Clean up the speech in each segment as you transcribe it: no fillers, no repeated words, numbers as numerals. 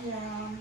ayam.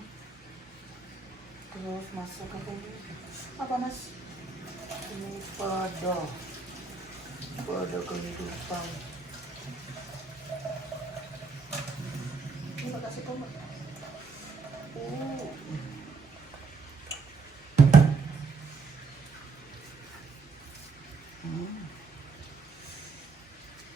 Terus masak apa mas? Ini pada kehidupan. Ini kasih tomat.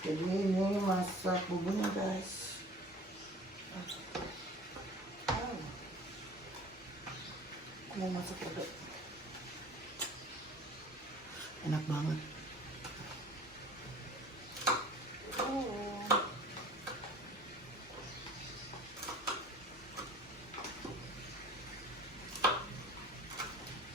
Jadi ini masak bumbunya guys. Aku mau masak juga. Enak banget.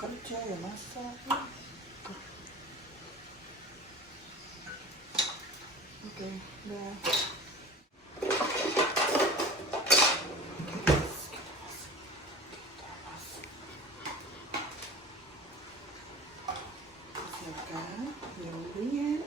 Kerja ya masak. Oke, udah. Siapkan bumbunya.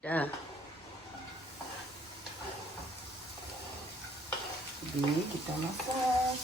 Dah. Jadi kita masak.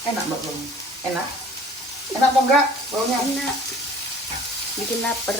Enak mbak baunya? Enak? Enak apa enggak baunya? Enak. Bikin lapar.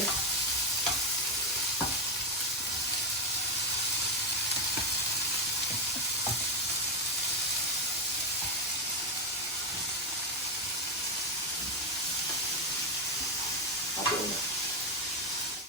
Apa ini?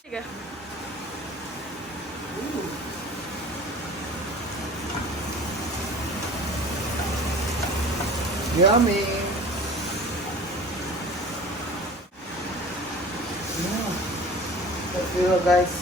Tiga. Yummy. Let's do it guys.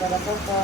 Ada apa?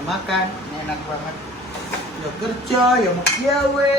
Makan, ini enak banget. Udah kerja, ya mau gawe.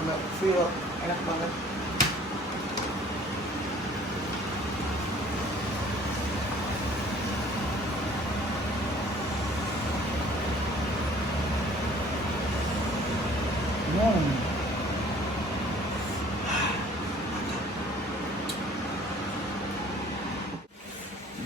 Agak feel enak banget.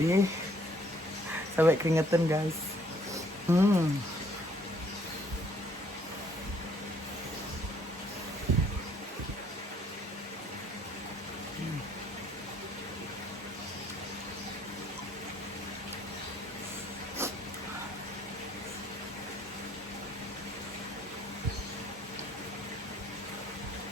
Jadi sampai keringetan guys.